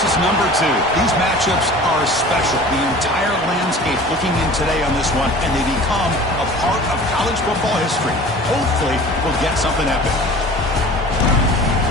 versus number 2. These matchups are special. The entire landscape looking in today on this one, and they become a part of college football history. Hopefully, we'll get something epic.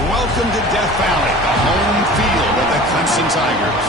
Welcome to Death Valley, the home field of the Clemson Tigers.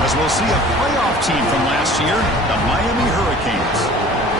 As we'll see a playoff team from last year, the Miami Hurricanes,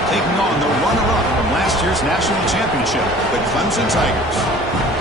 taking on the runner-up from last year's national championship, the Clemson Tigers.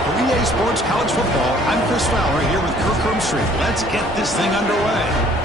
For EA Sports College Football, I'm Chris Fowler here with Kirk Hermstreet. Let's get this thing underway.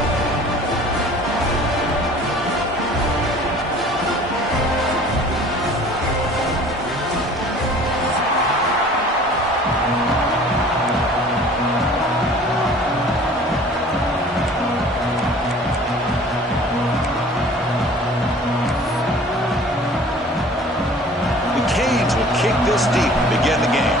Deep to begin the game.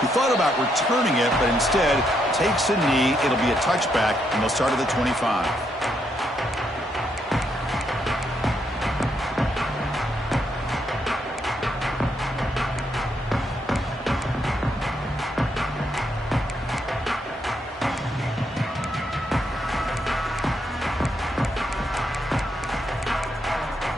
He thought about returning it, but instead takes a knee. It'll be a touchback, and they'll start at the 25.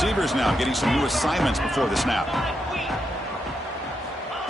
Receivers now getting some new assignments before the snap.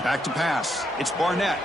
Back to pass. It's Barnett.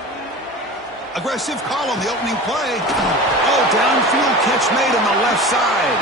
Aggressive call on the opening play. Oh, downfield catch made on the left side.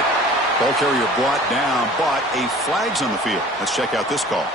Ball carrier brought down, but a flag's on the field. Let's check out this call.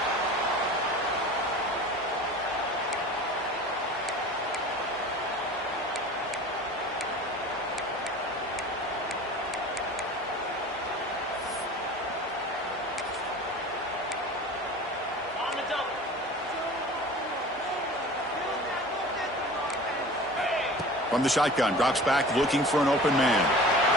From the shotgun, drops back, looking for an open man.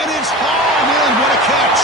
And it's hauled in. What a catch.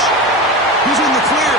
He's in the clear.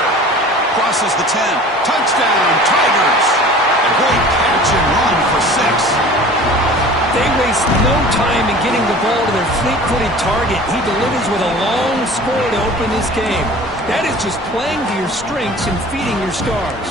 Crosses the 10. Touchdown, Tigers. A great catch and run for 6. They waste no time in getting the ball to their fleet-footed target. He delivers with a long score to open this game. That is just playing to your strengths and feeding your stars.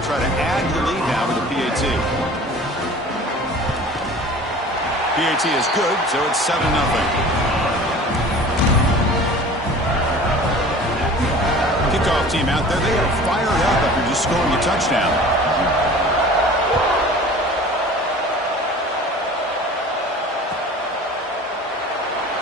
Try to add to the lead now with the PAT. PAT is good, so it's 7-0. Kickoff team out there, they are fired up after just scoring a touchdown.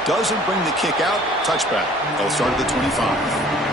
Doesn't bring the kick out, touchback. They'll start at the 25.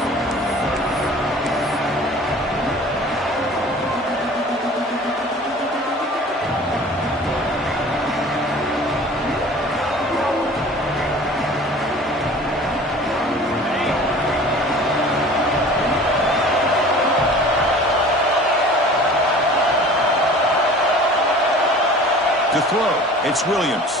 To throw, it's Williams.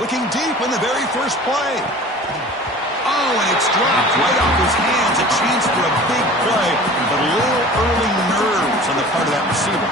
Looking deep in the very first play. Oh, and it's dropped right off his hands. A chance for a big play, but a little early nerves on the part of that receiver.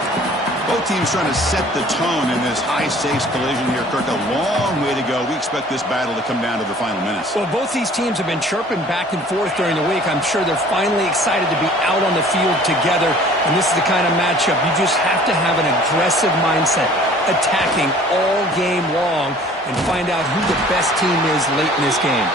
Both teams trying to set the tone in this high-stakes collision here, Kirk. A long way to go. We expect this battle to come down to the final minutes. Well, both these teams have been chirping back and forth during the week. I'm sure they're finally excited to be out on the field together, and this is the kind of matchup you just have to have an aggressive mindset, attacking all game long, and find out who the best team is late in this game.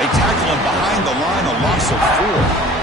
They tackle him behind the line, a loss of 4.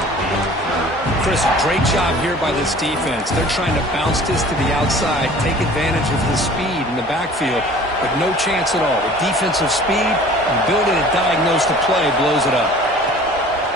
Chris, a great job here by this defense. They're trying to bounce this to the outside, take advantage of his speed in the backfield, but no chance at all. The defensive speed and ability to diagnose the play blows it up.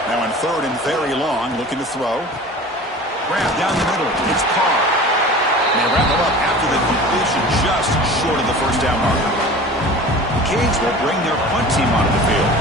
Now in third and very long, looking to throw. Grab down the middle. It's Carr. And they wrap it up after the completion, just short of the first down marker. The Canes will bring their punt team onto the field.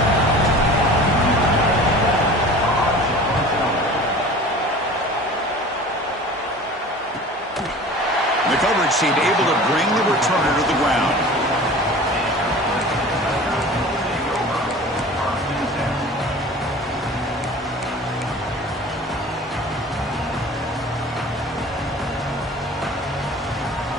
The coverage team able to bring the returner to the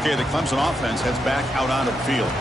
Okay, the Clemson offense heads back out onto the field.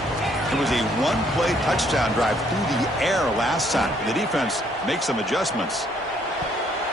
It was a one-play touchdown drive through the air last time. The defense makes some adjustments,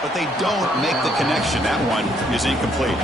but they don't make the connection. That one is incomplete.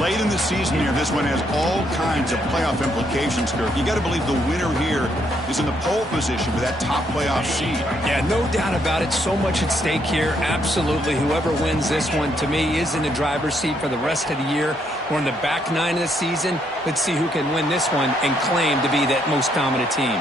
Late in the season here, this one has all kinds of playoff implications, Kirk. You got to believe the winner here is in the pole position for that top playoff seed. Yeah, no doubt about it. So much at stake here. Absolutely. Whoever wins this one, to me, is in the driver's seat for the rest of the year. We're in the back nine of the season. Let's see who can win this one and claim to be that most dominant team.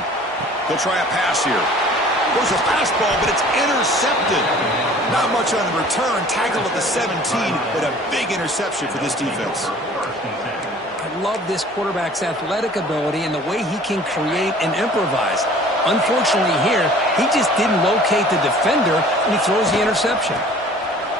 They'll try a pass here. There's a fastball, but it's intercepted. Not much on the return. Tackled at the 17, but a big interception for this defense. I love this quarterback's athletic ability and the way he can create and improvise. Unfortunately here, he just didn't locate the defender, and he throws the interception.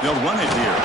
They'll run it here.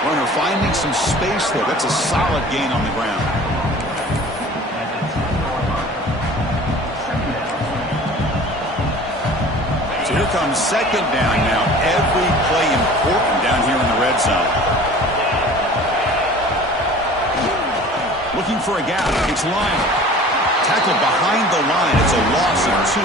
Runner finding some space there. That's a solid gain on the ground. So here comes second down now. Every play important down here in the red zone. Looking for a gap. It's Lyon. Tackled behind the line. It's a loss of 2.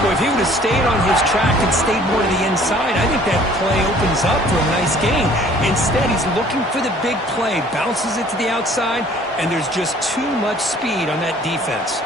So if he would have stayed on his track and stayed more to the inside, I think that play opens up for a nice gain. Instead, he's looking for the big play, bounces it to the outside, and there's just too much speed on that defense.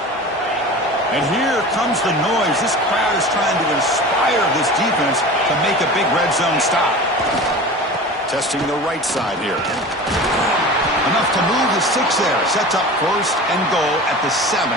And here comes the noise. This crowd is trying to inspire this defense to make a big red zone stop. Testing the right side here. Enough to move the 6 there. Sets up first and goal at the 7.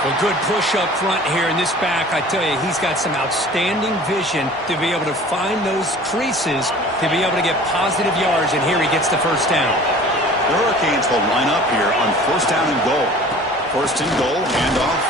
Well, good push up front here in this back. I tell you, he's got some outstanding vision to be able to find those creases, to be able to get positive yards, and here he gets the first down. The Hurricanes will line up here on first down and goal. First and goal, handoff.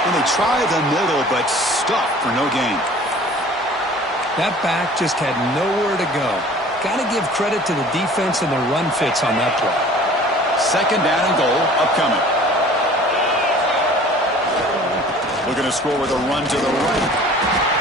And they try the middle, but stuffed for no gain. That back just had nowhere to go. Got to give credit to the defense and the run fits on that play. Second down and goal, upcoming. Looking to score with a run to the right.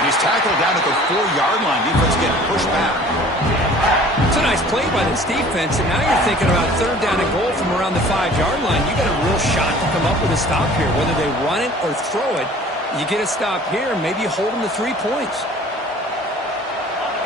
He's tackled down at the 4-yard line. Defense getting pushed back. It's a nice play by this defense, and now you're thinking about third down and goal from around the 5-yard line. You got a real shot to come up with a stop here. Whether they run it or throw it, you get a stop here, maybe you hold them to 3 points.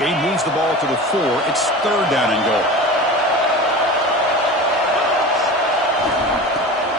He moves the ball to the 4. It's third down and goal.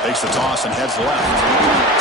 Takes the toss and heads left.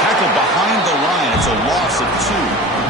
Tackled behind the line. It's a loss of 2.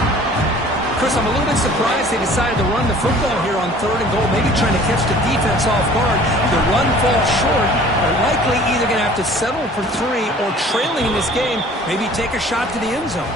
Chris, I'm a little bit surprised they decided to run the football here on third and goal, maybe trying to catch the defense off guard. The run falls short. They're likely either going to have to settle for 3 or, trailing in this game, maybe take a shot to the end zone.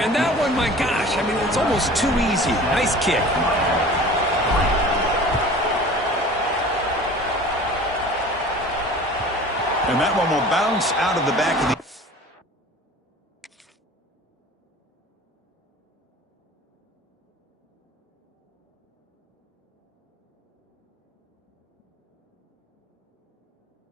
And that one, my gosh, I mean, it's almost too easy. Nice kick. And that one will bounce out of the back of the...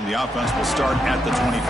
The offense will start at the 25.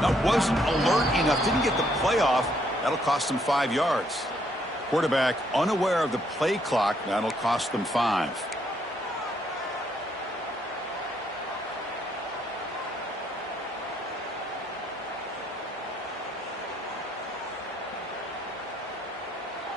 That wasn't alert enough. Didn't get the play off. That'll cost them 5 yards. Quarterback unaware of the play clock. That'll cost them 5.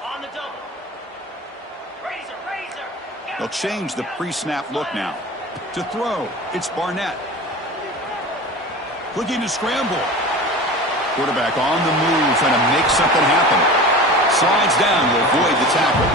On the double. Razor. They'll change the pre-snap look now. To throw, it's Barnett. Looking to scramble. Quarterback on the move, trying to make something happen. Slides down to avoid the tackle.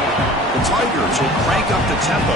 The Tigers will crank up the tempo.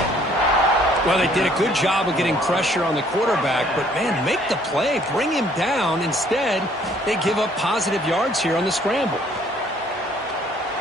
Well, they did a good job of getting pressure on the quarterback, but, man, make the play. Bring him down. Instead, they give up positive yards here on the scramble.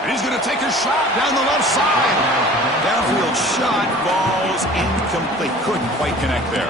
And he's going to take a shot down the left side. Downfield shot falls incomplete. Couldn't quite connect there.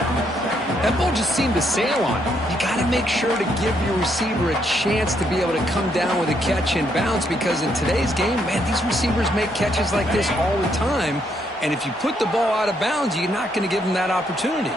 That ball just seemed to sail on him. You got to make sure to give your receiver a chance to be able to come down with a catch and bounce, because in today's game, man, these receivers make catches like this all the time. And if you put the ball out of bounds, you're not going to give them that opportunity.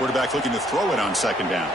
Quarterback looking to throw it on second down.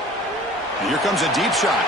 And here comes a deep shot.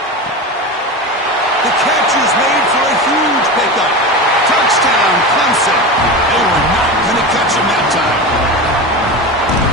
The catch is made for a huge pickup. Touchdown, Clemson. They were not going to catch him that time.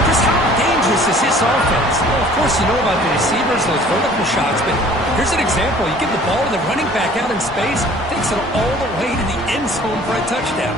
Just how dangerous is this offense? Well, of course, you know about the receivers, those vertical shots, but here's an example. You give the ball to the running back out in space, takes it all the way to the end zone for a touchdown.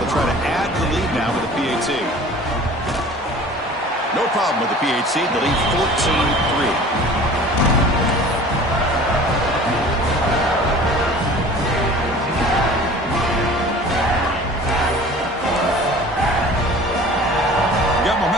They'll try to add the lead now with the PAT. No problem with the PAT. The lead 14-3.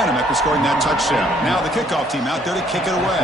After scoring that touchdown. Now the kickoff team out there to kick it away.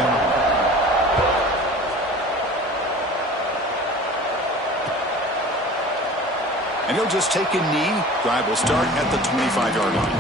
And he'll just take a knee. Drive will start at the 25-yard line.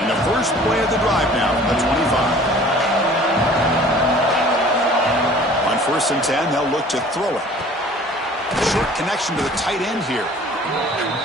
And the first play of the drive now, the 25. On 1st and 10, they'll look to throw it. Short connection to the tight end here.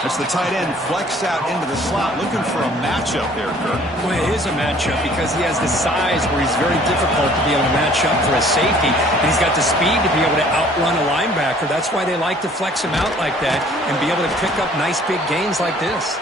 It's the tight end flexed out into the slot, looking for a matchup there, Kirk. Well, it is a matchup because he has the size where he's very difficult to be able to match up for a safety, and he's got the speed to be able to outrun a linebacker. That's why they like to flex him out like that and be able to pick up nice big gains like this.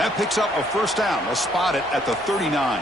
That picks up a first down. They'll spot it at the 39.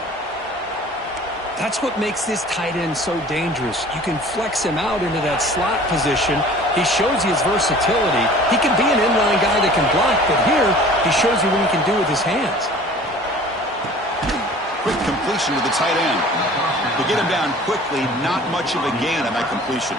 That's what makes this tight end so dangerous. You can flex him out into that slot position. He shows you his versatility. He can be an inline guy that can block, but here he shows you what he can do with his hands. Quick completion to the tight end. To get him down quickly, not much of a gain on that completion.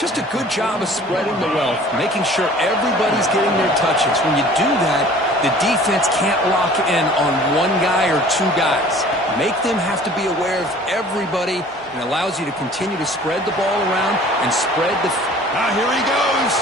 Just a good job of spreading the wealth, making sure everybody's getting their touches. When you do that, the defense can't lock in on one guy or two guys. Make them have to be aware of everybody, and allows you to continue to spread the ball around and spread the... Here he goes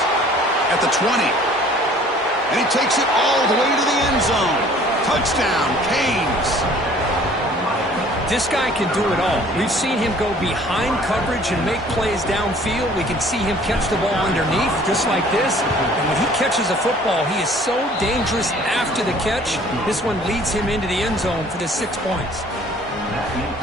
at the 20. And he takes it all the way to the end zone. Touchdown, Canes. This guy can do it all. We've seen him go behind coverage and make plays downfield. We can see him catch the ball underneath, just like this. And when he catches a football, he is so dangerous after the catch. This one leads him into the end zone for the 6 points.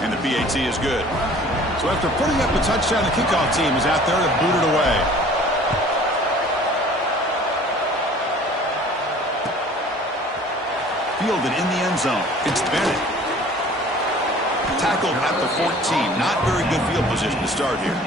And the PAT is good. So after putting up a touchdown, the kickoff team is out there to boot it away. Fielded in the end zone. It's Bennett. Tackled at the 14. Not very good field position to start here.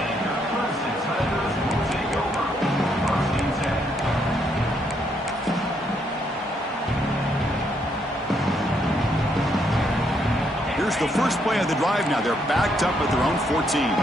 Here's the first play of the drive now. They're backed up at their own 14.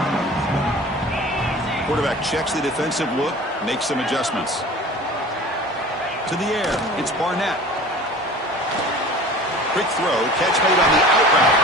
Quarterback checks the defensive look, makes some adjustments. To the air, it's Barnett. Quick throw, catch made on the out route.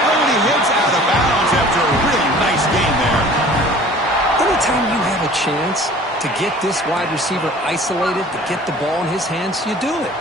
Oh, and he hits out of bounds after a really nice game there. Anytime you have a chance to get this wide receiver isolated, to get the ball in his hands, you do it.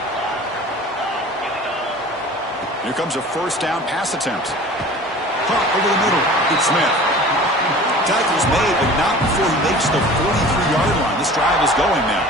Here comes a first down pass attempt. Caught over the middle. It's Smith. Tackle's made, but not before he makes the 43-yard line. This drive is going now.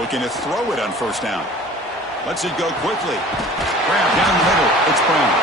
Looking to throw it on first down. Lets it go quickly. Grab down the middle. It's Brown.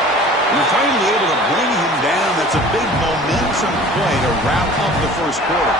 And they're finally able to bring him down. That's a big momentum play to wrap up the first quarter.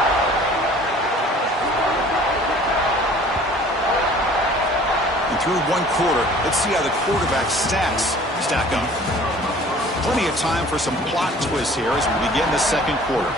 And through one quarter, let's see how the quarterback stats stack up. Plenty of time for some plot twists here as we begin the second quarter.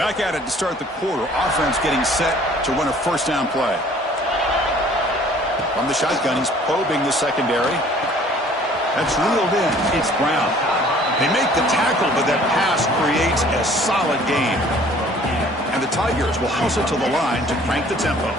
Back at it to start the quarter. Offense getting set to run a first down play. From the shotgun, he's probing the secondary. That's reeled in. It's Brown. They make the tackle, but that pass creates a solid gain. And the Tigers will hustle to the line to crank the tempo.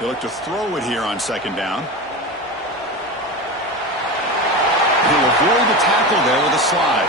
They look to throw it here on second down. He'll avoid the tackle there with a slide.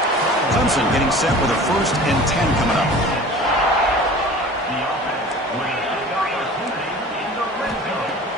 Clemson getting set with a 1st and 10 coming up.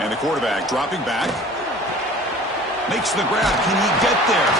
And the quarterback dropping back. Makes the grab. Can he get there?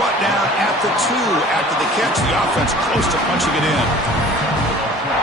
Brought down at the 2 after the catch. The offense close to punching it in.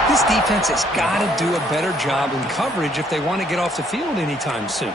This defense has got to do a better job in coverage if they want to get off the field anytime soon.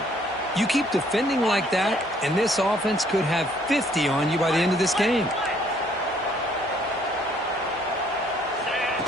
You keep defending like that, and this offense could have 50 on you by the end of this game.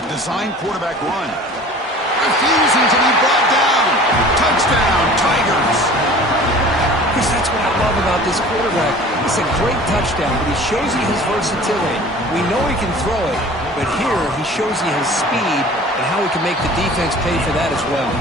Design quarterback run. Refusing to be brought down. Touchdown, Tigers. Chris, that's what I love about this quarterback. It's a great touchdown, but he shows you his versatility. We know he can throw it, but here he shows you his speed and how he can make the defense pay for that as well.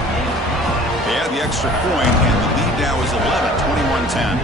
They add the extra point, and the lead now is 11, 21-10.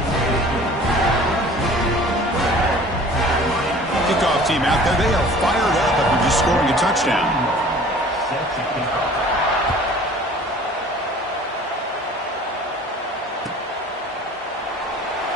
Kickoff team out there. They are fired up after just scoring a touchdown.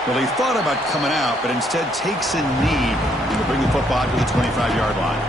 Well, he thought about coming out, but instead takes a knee to bring the football to the 25-yard line.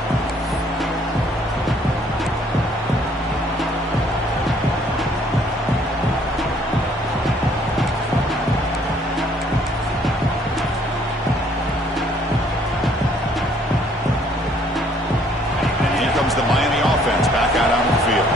The Miami offense back out on the field.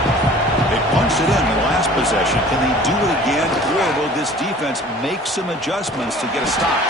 They punched it in the last possession. Can they do it again, or will this defense make some adjustments to get a stop?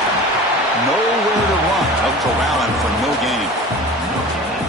Nowhere to run. They'll corral him for no gain.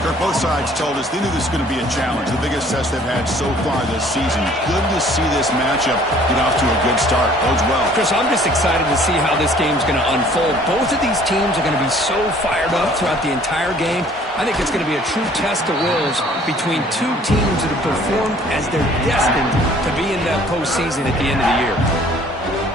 Kirk, both sides told us they knew this was going to be a challenge. The biggest test they've had so far this season. Good to see this matchup get off to a good start. Bodes well. Chris, I'm just excited to see how this game's going to unfold. Both of these teams are going to be so fired up throughout the entire game. I think it's going to be a true test of wills between two teams that have performed as they're destined to be in that postseason at the end of the year.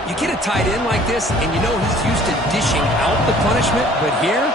You get a tight end like this, and you know he's used to dishing out the punishment, but here,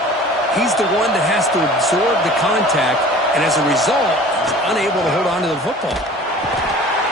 he's the one that has to absorb the contact, and as a result, he's unable to hold on to the football.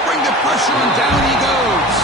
Bring the pressure on, down he goes.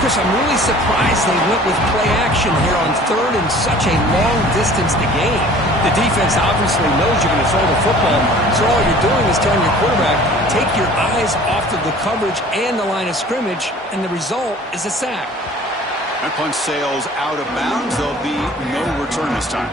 Chris, I'm really surprised they went with play action here on 3rd and such a long distance to gain. The defense obviously knows you're going to throw the football, so all you're doing is telling your quarterback, take your eyes off of the coverage and the line of scrimmage, and the result is a sack. That punch sails out of bounds. There'll be no return this time.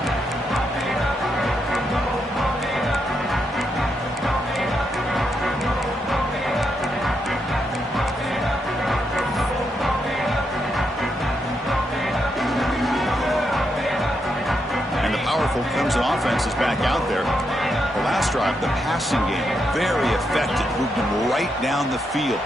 Clemson offense is back out there. The last drive, the passing game, very effective. Moved them right down the field.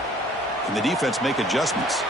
Can the defense make adjustments?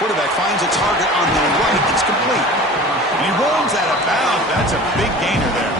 Quarterback finds a target on the right. It's complete. And he rolls out of bounds. That's a big gainer there.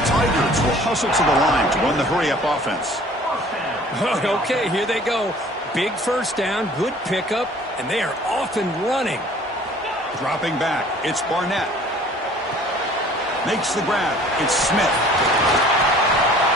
The Tigers will hustle to the line to run the hurry-up offense. Okay, here they go. Big first down, good pickup, and they are off and running. Dropping back, it's Barnett. Makes the grab. It's Smith.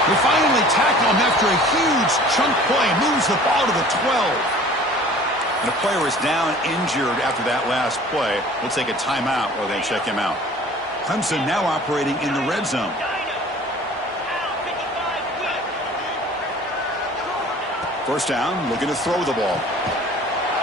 They finally tackle him after a huge chunk play. Moves the ball to the 12. And a player is down injured after that last play. We'll take a timeout while they check him out. Clemson now operating in the red zone. First down, looking to throw the ball.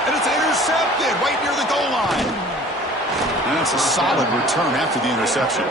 And it's intercepted right near the goal line. And that's a solid return after the interception.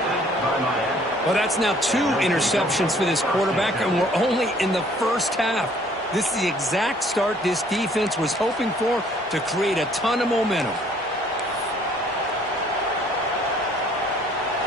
Well, that's now 2 interceptions for this quarterback, and we're only in the first half. This is the exact start this defense was hoping for to create a ton of momentum.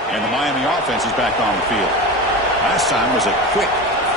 And the Miami offense is back on the field. Last time was a quick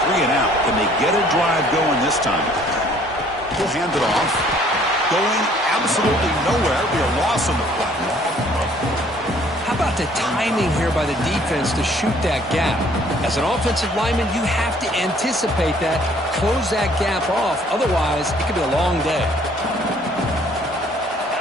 3 and out. Can they get a drive going this time? He'll hand it off. going absolutely nowhere. It'll be a loss on the play. How about the timing here by the defense to shoot that gap? As an offensive lineman, you have to anticipate that, close that gap off. Otherwise, it could be a long day.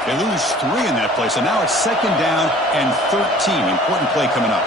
They lose 3 in that play, so now it's 2nd down and 13. Important play coming up.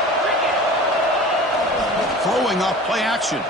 Throwing up, play action.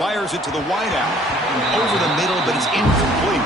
Fires it to the wideout. Over the middle, but it's incomplete.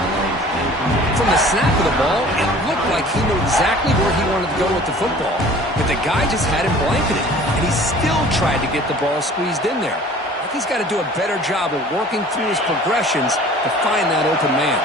From the snap of the ball, it looked like he knew exactly where he wanted to go with the football. But the guy just had him blanketed, and he still tried to get the ball squeezed in there. I think he's got to do a better job of working through his progressions to find that open man.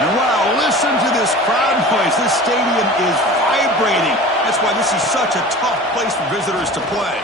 And wow, listen to this crowd noise. This stadium is vibrating. That's why this is such a tough place for visitors to play.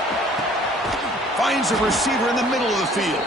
Finds a receiver in the middle of the field.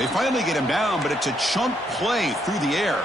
They finally get him down, but it's a chunk play through the air.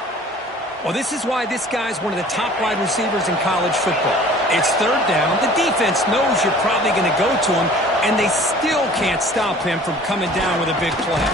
Well, this is why this guy's one of the top wide receivers in college football. It's 3rd down. The defense knows you're probably going to go to him, and they still can't stop him from coming down with a big play.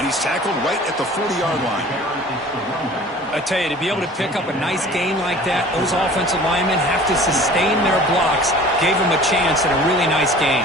And he's tackled right at the 40-yard line. I tell you, to be able to pick up a nice gain like that, those offensive linemen have to sustain their blocks. Gave him a chance at a really nice gain.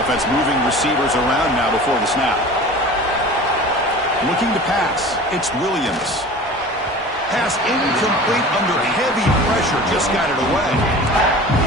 Offense moving receivers around now before the snap. Looking to pass. It's Williams. Pass incomplete under heavy pressure. Just got it away.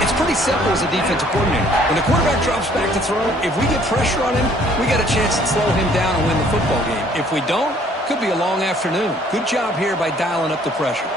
It's pretty simple as a defensive coordinator. When the quarterback drops back to throw, if we get pressure on him, we got a chance to slow him down and win the football game. If we don't, could be a long afternoon. Good job here by dialing up the pressure.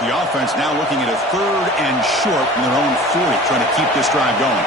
The offense now looking at a 3rd and short from their own 40, trying to keep this drive going.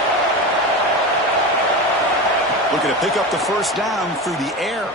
Looking to pick up the 1st down through the air.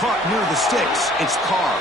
Caught near the sticks. It's Carr.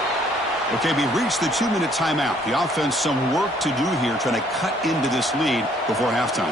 Okay, we reached the 2-minute timeout. The offense some work to do here, trying to cut into this lead before halftime.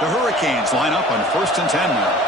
The Hurricanes line up on 1st and 10 now.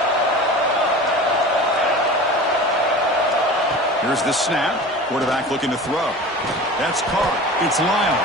Here's the snap. Quarterback looking to throw. That's Carr. It's Lyle.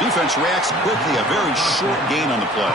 Defense reacts quickly. A very short gain on the play.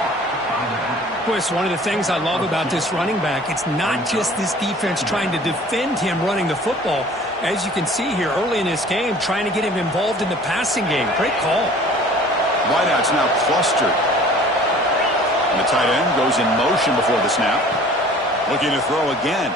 Boy, it's one of the things I love about this running back. It's not just this defense trying to defend him running the football. As you can see here early in this game, trying to get him involved in the passing game. Great call. Wideout's now clustered. And the tight end goes in motion before the snap. Looking to throw again.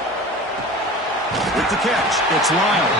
With the catch, it's Lyle.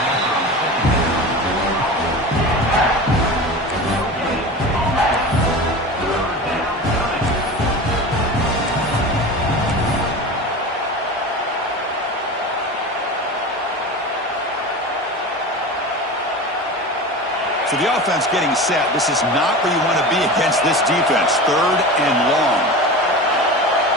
So the offense getting set. This is not where you want to be against this defense. 3rd and long.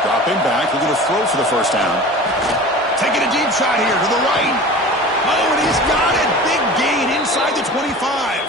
Dropping back, looking to throw for the 1st down. Taking a deep shot here to the right. Oh, and he's got it. Big gain inside the 25.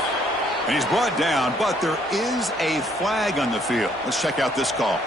And he's brought down, but there is a flag on the field. Let's check out this call.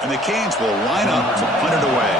And the Canes will line up to punt it away.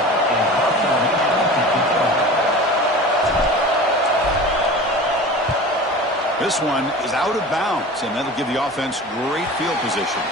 This one is out of bounds, and that'll give the offense great field position.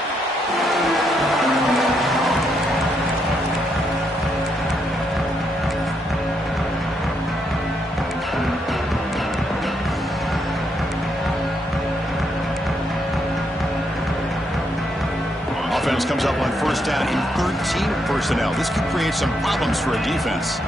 Offense comes up on 1st down in 13 personnel. This could create some problems for a defense.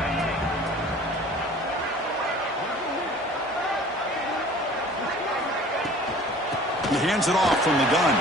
He hands it off from the gun.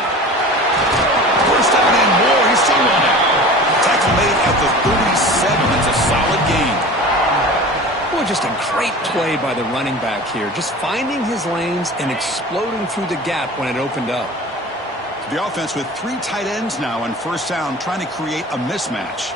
1st down and more. He's still running. Tackle made at the 37. That's a solid gain. Boy, just a great play by the running back here. Just finding his lanes and exploding through the gap when it opened up. The offense with 3 tight ends now on 1st down, trying to create a mismatch.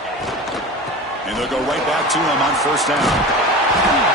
And they'll go right back to him on 1st down.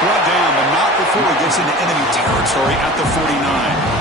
Brought down, but not before he gets into enemy territory at the 49.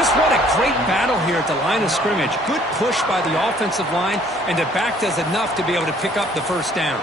Just what a great battle here at the line of scrimmage. Good push by the offensive line, and the back does enough to be able to pick up the 1st down.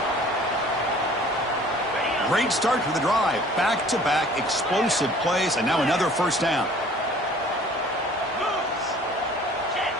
Great start to the drive. Back-to-back explosive plays, and now another first down. Moves. Check.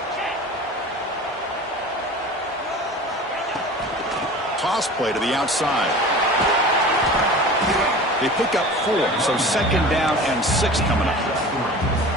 Toss play to the outside. They pick up 4, so second down and 6 coming up.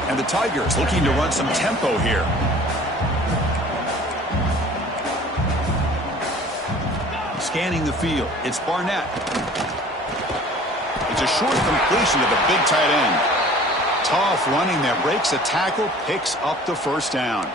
And the Tigers looking to run some tempo here. Scanning the field. It's Barnett. It's a short completion to the big tight end. Tough running there. Breaks a tackle, picks up the first down.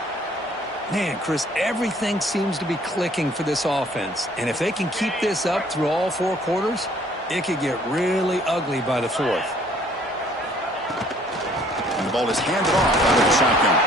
Man, Chris, everything seems to be clicking for this offense. And if they can keep this up through all 4 quarters, it could get really ugly by the 4th. And the ball is handed off out of the shotgun.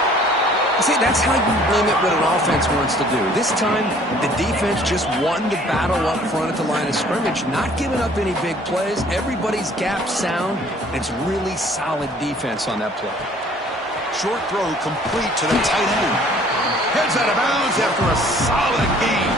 See, that's how you limit what an offense wants to do. This time, the defense just won the battle up front at the line of scrimmage, not giving up any big plays. Everybody's gap sound. It's really solid defense on that play. Short throw complete to the tight end. Heads out of bounds after a solid gain.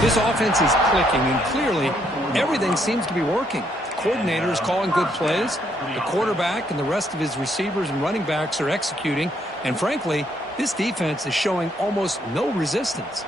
This offense is clicking, and clearly, everything seems to be working. The coordinator is calling good plays. The quarterback and the rest of his receivers and running backs are executing. And frankly, this defense is showing almost no resistance.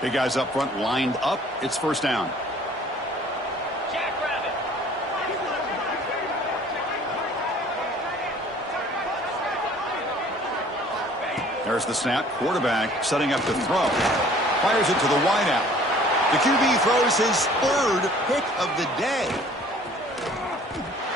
Big guys up front lined up. It's first down. Jackrabbit. There's the snap. Quarterback setting up to throw. Fires it to the wideout. The QB throws his 3rd pick of the day.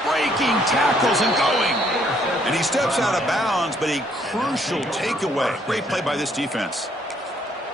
Breaking tackles and going. And he steps out of bounds, but a crucial takeaway. Great play by this defense.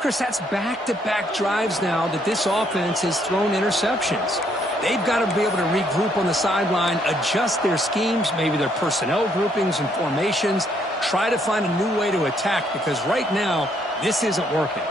Chris, that's back-to-back drives now that this offense has thrown interceptions. They've got to be able to regroup on the sideline, adjust their schemes, maybe their personnel groupings and formations, try to find a new way to attack, because right now, this isn't working.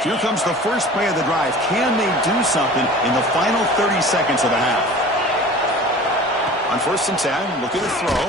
Here comes the first play of the drive. Can they do something in the final 30 seconds of the half? On 1st and 10, look at the throw.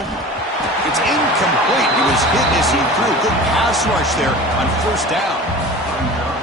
It's incomplete. He was hit as he threw. Good pass rush there on 1st down.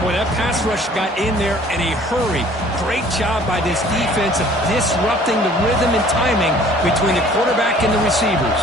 Boy, that pass rush got in there in a hurry. Great job by this defense of disrupting the rhythm and timing between the quarterback and the receivers.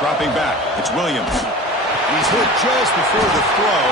Dropping back, it's Williams. And he's hit just before the throw.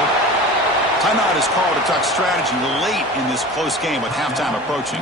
Timeout is called to talk strategy late in this close game with halftime approaching.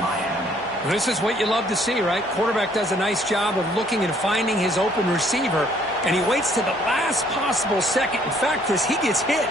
This is what you love to see, right? Quarterback does a nice job of looking and finding his open receiver, and he waits to the last possible second. In fact, Chris, he gets hit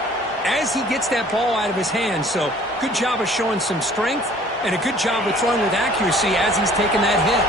as he gets that ball out of his hands. So good job of showing some strength and a good job of throwing with accuracy as he's taking that hit.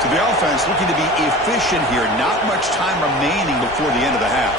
So the offense looking to be efficient here. Not much time remaining before the end of the half.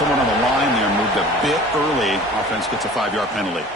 Someone on the line there moved a bit early. Offense gets a 5-yard penalty.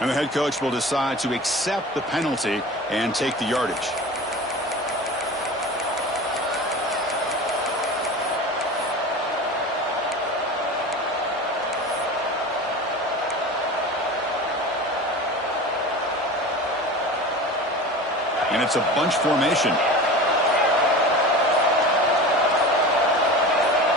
And the head coach will decide to accept the penalty and take the yardage. And it's a bunch formation.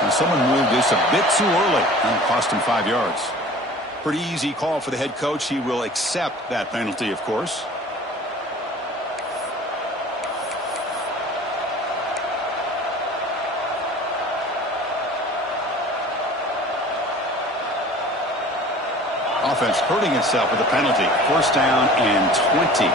And someone moved this a bit too early, and it cost him 5 yards. Pretty easy call for the head coach. He will accept that penalty, of course. Offense hurting itself with a penalty. 1st down and 20.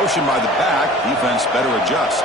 Motion by the back. Defense better adjust.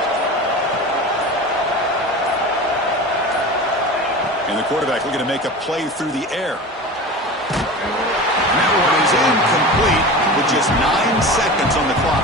And the quarterback looking to make a play through the air. And that one is incomplete with just 9 seconds on the clock.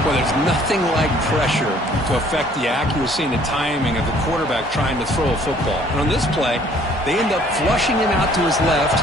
Well, there's nothing like pressure to affect the accuracy and the timing of the quarterback trying to throw a football. And on this play, they end up flushing him out to his left,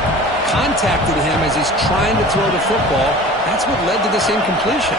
contacted him as he's trying to throw the football. That's what led to this incompletion.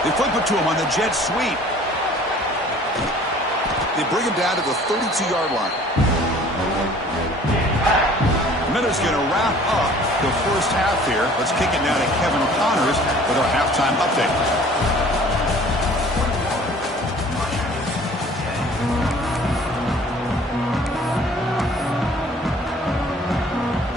They flip it to him on the jet sweep. They bring him down to the 32-yard line. Minute's going to wrap up the first half here. Let's kick it now to Kevin Connors with our halftime update.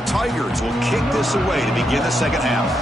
The Tigers will kick this away to begin the second half.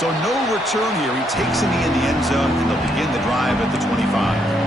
So no return here. He takes it in the end zone, and they'll begin the drive at the 25.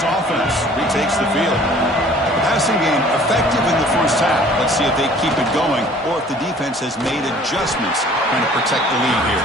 Offense retakes the field. The passing game effective in the first half. Let's see if they keep it going or if the defense has made adjustments trying to protect the lead here.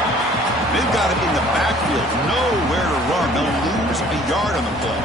They've got it in the backfield. Nowhere to run. They'll lose a yard on the play.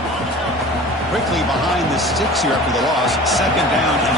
Quickly behind the sticks here after the loss. Second down and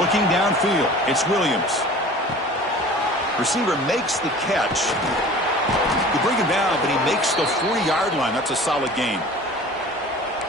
11. Looking downfield, it's Williams. Receiver makes the catch. You bring him down, but he makes the 40-yard line. That's a solid gain.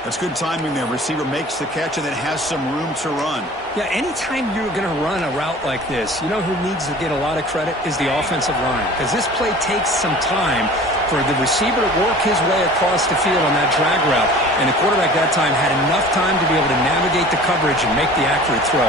That's good timing there. Receiver makes the catch and then has some room to run. Yeah, anytime you're going to run a route like this, you know who needs to get a lot of credit is the offensive line. Because this play takes some time for the receiver to work his way across the field on that drag route. And the quarterback that time had enough time to be able to navigate the coverage and make the accurate throw.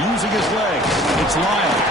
Using his legs, it's Lyle.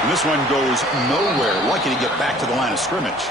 And this one goes nowhere. Lucky to get back to the line of scrimmage.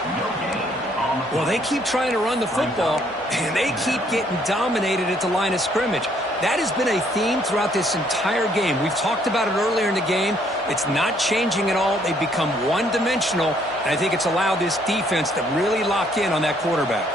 Well, they keep trying to run the football, and they keep getting dominated at the line of scrimmage. That has been a theme throughout this entire game. We've talked about it earlier in the game. It's not changing at all. They've become one-dimensional, and I think it's allowed this defense to really lock in on that quarterback.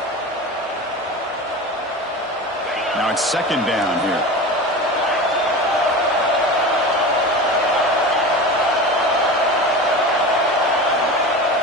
Now it's second down here.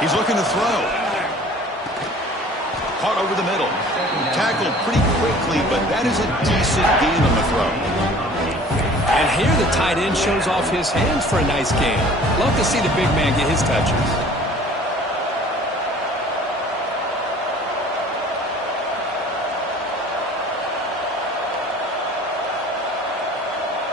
He's looking to throw. Caught over the middle. Tackled pretty quickly, but that is a decent gain on the throw. And here the tight end shows off his hands for a nice gain. Love to see the big man get his touches.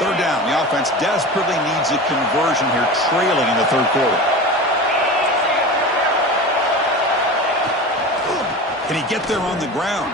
Third down. The offense desperately needs a conversion here, trailing in the third quarter. Can he get there on the ground?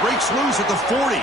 Breaks loose at the 40.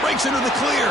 Breaks into the clear.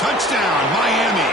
Touchdown, Miami,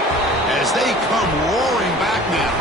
as they come roaring back now.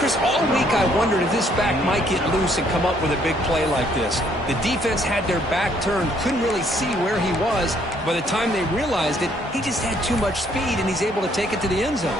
Chris, all week I wondered if this back might get loose and come up with a big play like this. The defense had their back turned, couldn't really see where he was. By the time they realized it, he just had too much speed, and he's able to take it to the end zone.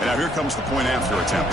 And now here comes the point after attempt.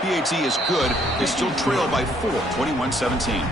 PAT is good. They still trail by 4, 21-17.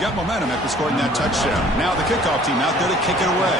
Got momentum after scoring that touchdown. Now the kickoff team out there to kick it away.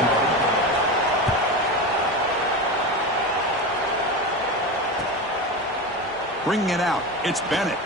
Bringing it out, it's Bennett.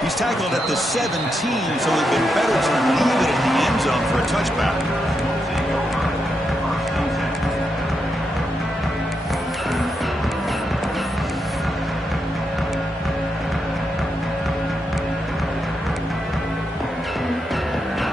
He's tackled at the 17, so it'd been better to leave it in the end zone for a touchback.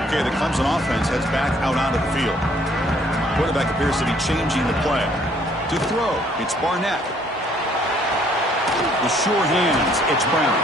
Okay, the Clemson offense heads back out onto the field. Quarterback appears to be changing the play. To throw, it's Barnett. With sure hands, it's Brown.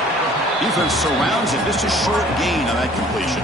Defense surrounds him. Just a short gain on that completion.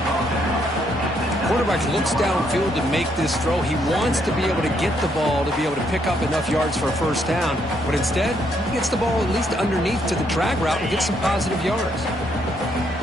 Quarterback looks downfield to make this throw. He wants to be able to get the ball to be able to pick up enough yards for a first down. But instead, he gets the ball at least underneath to the drag route and gets some positive yards.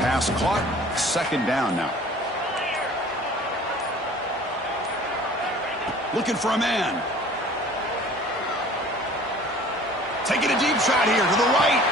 Pass caught. Second down now. Looking for a man. Taking a deep shot here to the right.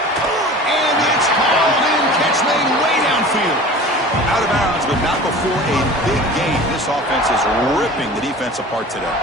And it's hauled in. Catch made way downfield. Out of bounds, but not before a big gain. This offense is ripping the defense apart today.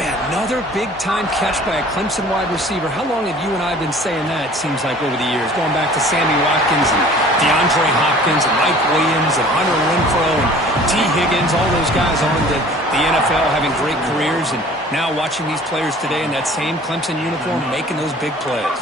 Man, another big-time catch by a Clemson wide receiver. How long have you and I been saying that, it seems like, over the years? Going back to Sammy Watkins and DeAndre Hopkins and Mike Williams and Hunter Renfrow. And T. Higgins, all those guys on to the NFL having great careers, and now watching these players today in that same Clemson uniform making those big plays.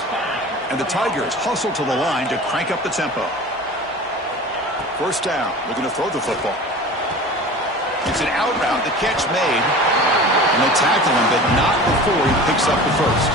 And the Tigers hustle to the line to crank up the tempo. First down, looking to throw the football. It's an out route, the catch made. And they tackle him, but not before he picks up the first.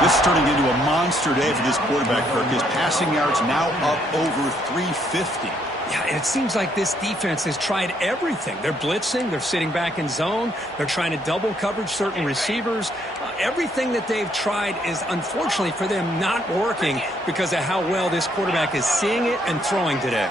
This is turning into a monster day for this quarterback, Kirk. His passing yards now up over 350. Yeah, and it seems like this defense has tried everything. They're blitzing, they're sitting back in zone, they're trying to double coverage certain receivers. Everything that they've tried is, unfortunately for them, not working because of how well this quarterback is seeing it and throwing today.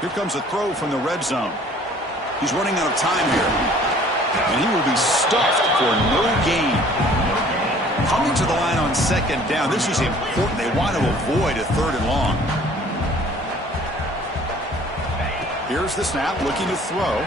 Here comes a throw from the red zone. He's running out of time here. And he will be stuffed for no gain. Coming to the line on second down. This is important. They want to avoid a third and long. Here's the snap, looking to throw.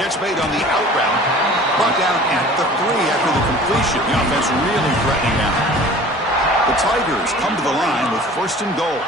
Catch made on the out route. Brought down at the 3 after the completion. The offense really threatening now. The Tigers come to the line with first and goal.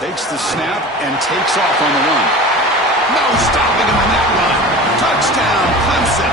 Takes the snap and takes off on the run. No stopping him on that run. Touchdown, Clemson.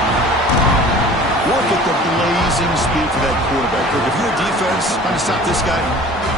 Look at the blazing speed for that quarterback. If you're a defense trying to stop this guy,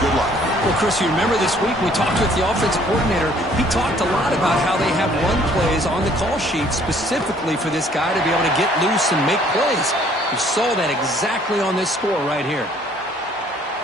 good luck. Well, Chris, you remember this week we talked with the offensive coordinator. He talked a lot about how they have run plays on the call sheet specifically for this guy to be able to get loose and make plays. We saw that exactly on this score right here.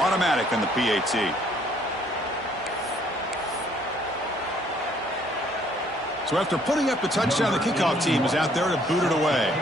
Automatic on the PAT. So after putting up the touchdown, the kickoff team is out there to boot it away.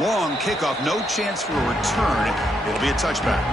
Long kickoff, no chance for a return. It'll be a touchback.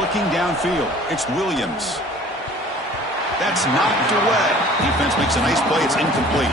Looking downfield, it's Williams. That's knocked away. Defense makes a nice play. It's incomplete.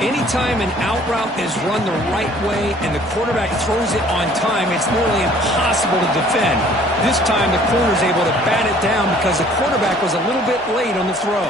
Anytime an out route is run the right way and the quarterback throws it on time, it's nearly impossible to defend. This time the corner's able to bat it down because the quarterback was a little bit late on the throw.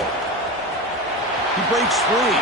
He breaks free.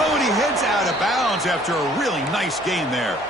Oh, and he heads out of bounds after a really nice gain there.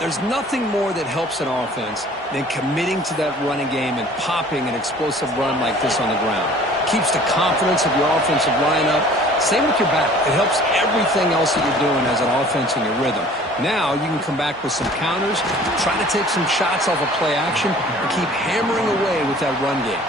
There's nothing more that helps an offense than committing to that running game and popping an explosive run like this on the ground. Keeps the confidence of your offensive lineup. Same with your back. It helps everything else that you're doing as an offense in your rhythm. Now you can come back with some counters, try to take some shots off of play action, and keep hammering away with that run game.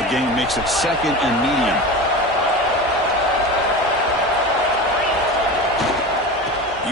The game makes it second and medium.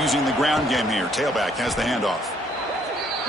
Using the ground game here. Tailback has the handoff.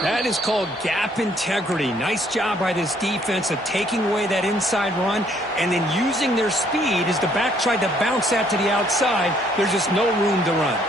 That is called gap integrity. Nice job by this defense of taking away that inside run and then using their speed as the back tried to bounce that to the outside. There's just no room to run.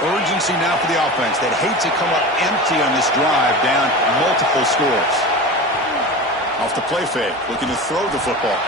Urgency now for the offense. They'd hate to come up empty on this drive, down multiple scores. Off the play fake, looking to throw the football.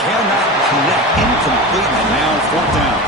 Cannot connect, incomplete, and now fourth down.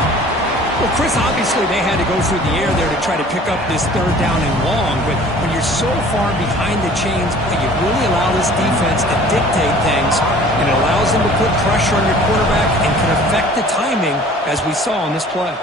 Well, Chris, obviously they had to go through the air there to try to pick up this third down and long, but when you're so far behind the chains, you really allow this defense to dictate things, and it allows them to put pressure on your quarterback and can affect the timing, as we saw on this play.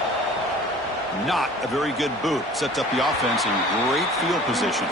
Not a very good boot. Sets up the offense in great field position.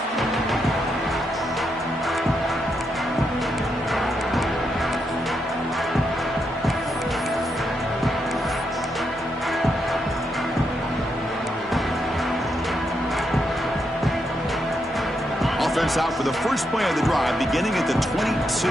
Offense out for the first play of the drive, beginning at the 22.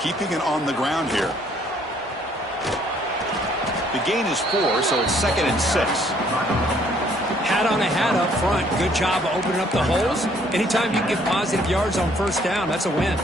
Keeping it on the ground here. The gain is 4, so it's 2nd and 6. Hat on a hat up front. Good job of opening up the holes. Anytime you can get positive yards on first down, that's a win.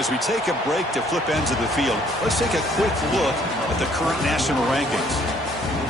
As we take a break to flip ends of the field, let's take a quick look at the current national rankings.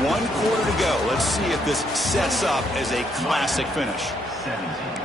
1 quarter to go. Let's see if this sets up as a classic finish. 17.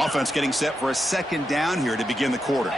Offense getting set for a second down here to begin the quarter.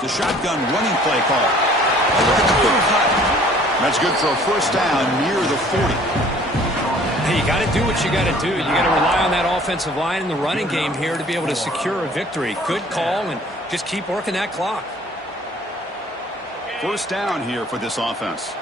The shotgun running play call. That's good for a first down near the 40. Hey, you got to do what you got to do. You got to rely on that offensive line in the running game here to be able to secure a victory. Good call, and just keep working that clock. First down here for this offense.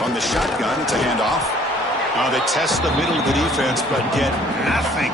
On the shotgun, it's a handoff. They test the middle of the defense, but get nothing.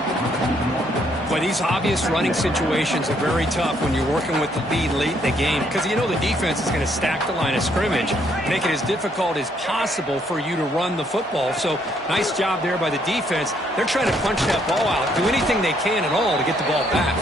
But these obvious running situations are very tough when you're working with the lead late in the game, because you know the defense is going to stack the line of scrimmage, make it as difficult as possible for you to run the football. So nice job there by the defense. They're trying to punch that ball out, do anything they can at all to get the ball back.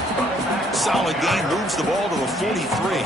Solid gain, moves the ball to the 43.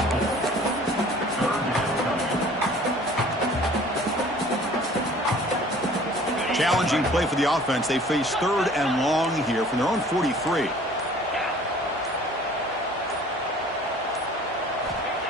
Challenging play for the offense. They face 3rd and long here from their own 43.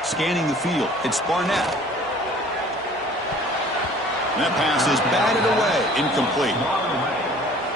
Scanning the field. It's Barnett. And that pass is batted away. Incomplete.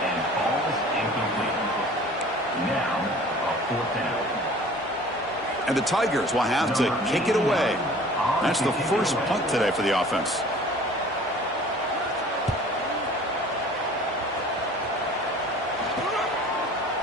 And ball is incomplete. Now, a 4th down. And the Tigers will have to kick it away. That's the first punt today for the offense.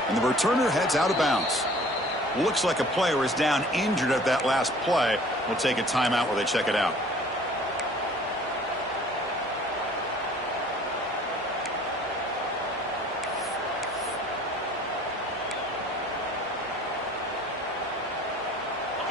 And the returner heads out of bounds. Looks like a player is down injured at that last play. We'll take a timeout while they check it out.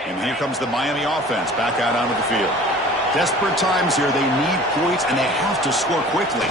And here comes the Miami offense back out onto the field. Desperate times here. They need points, and they have to score quickly.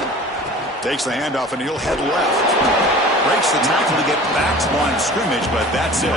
Takes the handoff, and he'll head left. Breaks the tackle to get back to the line of scrimmage, but that's it.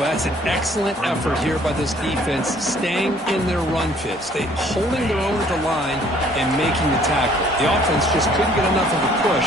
Well, that's an excellent effort here by this defense, staying in their run fits. They holding their own at the line and making the tackle. The offense just couldn't get enough of a push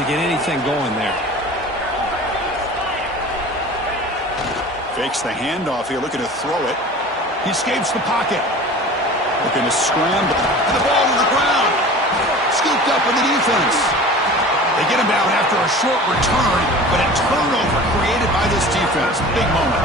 to get anything going there. Fakes the handoff here, looking to throw it. He escapes the pocket. Looking to scramble. And the ball to the ground. Scooped up in the defense. They get him down after a short return, but a turnover created by this defense. Big moment.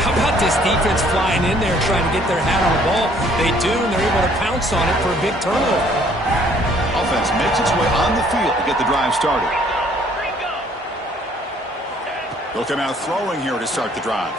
How about this defense flying in there trying to get their hat on the ball? They do, and they're able to pounce on it for a big turnover. Offense makes its way on the field to get the drive started. They'll come out throwing here to start the drive.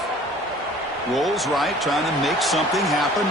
Rolls right, trying to make something happen.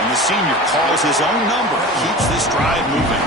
And the senior calls his own number, keeps this drive moving.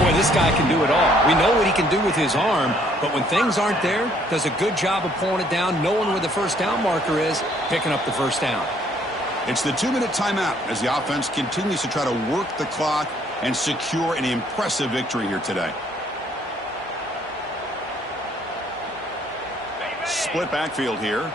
Boy, this guy can do it all. We know what he can do with his arm, but when things aren't there, does a good job of pulling it down, knowing where the first down marker is, picking up the first down. It's the 2-minute timeout as the offense continues to try to work the clock and secure an impressive victory here today. Split backfield here.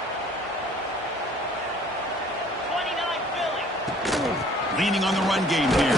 Leaning on the run game here.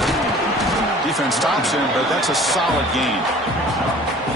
Defense stops him, but that's a solid gain.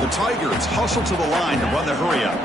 The Tigers hustle to the line to run the hurry-up.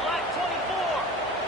Black 24.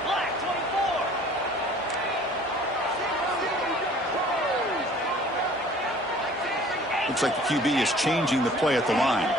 Black 24. Looks like the QB is changing the play at the line.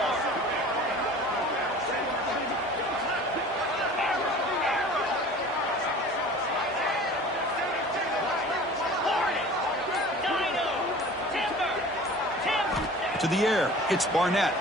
To the air, it's Barnett.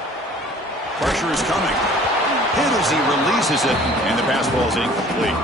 Pressure is coming. Hit as he releases it, and the pass ball is incomplete.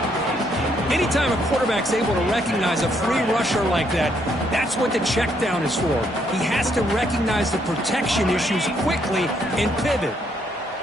Anytime a quarterback's able to recognize a free rusher like that, that's what the check down is for. He has to recognize the protection issues quickly and pivot.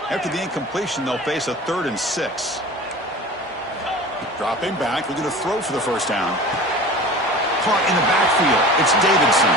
After the incompletion, they'll face a 3rd and 6. Dropping back, looking to throw for the first down. Caught in the backfield. It's Davidson.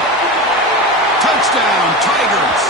Touchdown, Tigers.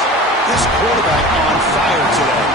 This quarterback on fire today.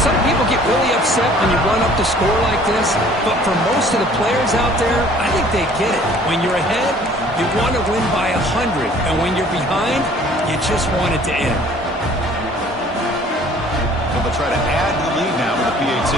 Some people get really upset when you run up the score like this, but for most of the players out there, I think they get it. When you're ahead, you want to win by 100, and when you're behind, you just want it to end. So they'll try to add to the lead now with a PAT.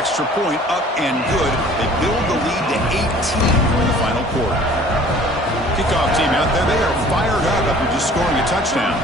Extra point up and good. They build the lead to 18 in the final quarter. Kickoff team out there, they are fired up after just scoring a touchdown.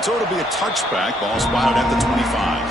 So it'll be a touchback. Ball spotted at the 25.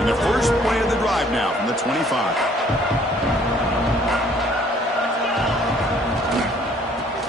And the first play of the drive now from the 25.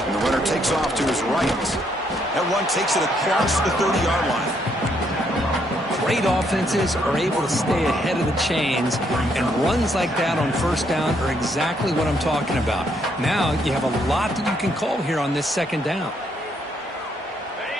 And the runner takes off to his right. That run takes it across the 30-yard line. Great offenses are able to stay ahead of the chains, and runs like that on first down are exactly what I'm talking about. Now you have a lot that you can call here on this second down.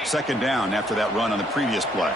Second down after that run on the previous play.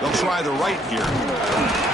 They'll try the right here.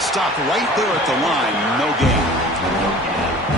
Stop right there at the line. No gain.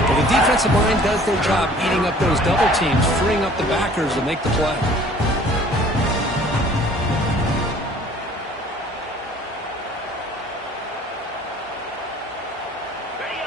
Well, the defensive line does their job eating up those double teams, freeing up the backers to make the play.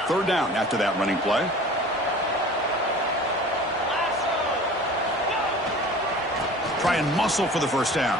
Third down after that running play. Try and muscle for the first down.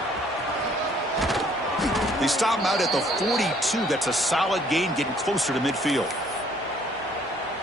They stop him out at the 42. That's a solid gain, getting closer to midfield.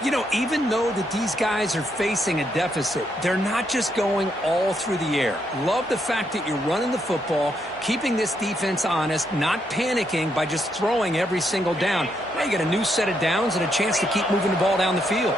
You know, even though that these guys are facing a deficit, they're not just going all through the air. Love the fact that you're running the football, keeping this defense honest, not panicking by just throwing every single down. Now you get a new set of downs and a chance to keep moving the ball down the field.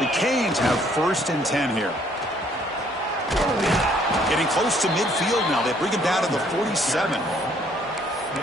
The Canes have 1st and 10 here. Getting close to midfield now. They bring him down to the 47.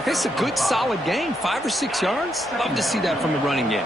It's a good, solid gain, 5 or 6 yards. Love to see that from the running game.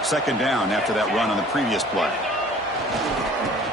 Second down after that run on the previous play.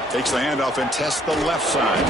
Takes the handoff and tests the left side.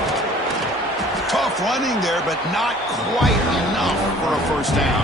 Tough running there, but not quite enough for a first down.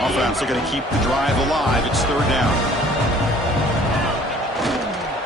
Offense looking to keep the drive alive. It's third down.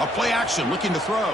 A play action, looking to throw.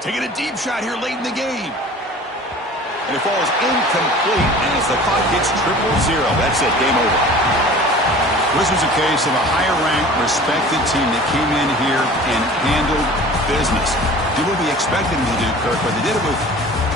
Taking a deep shot here late in the game. And it falls incomplete as the clock hits 0-0. That's it, game over. This was a case of a higher-ranked, respected team that came in here and handled business. Did what we expected them to do, Kirk, but they did it with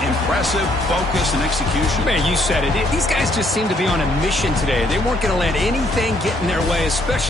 impressive focus and execution. Man, you said it. These guys just seem to be on a mission today. They weren't going to let anything get in their way, especially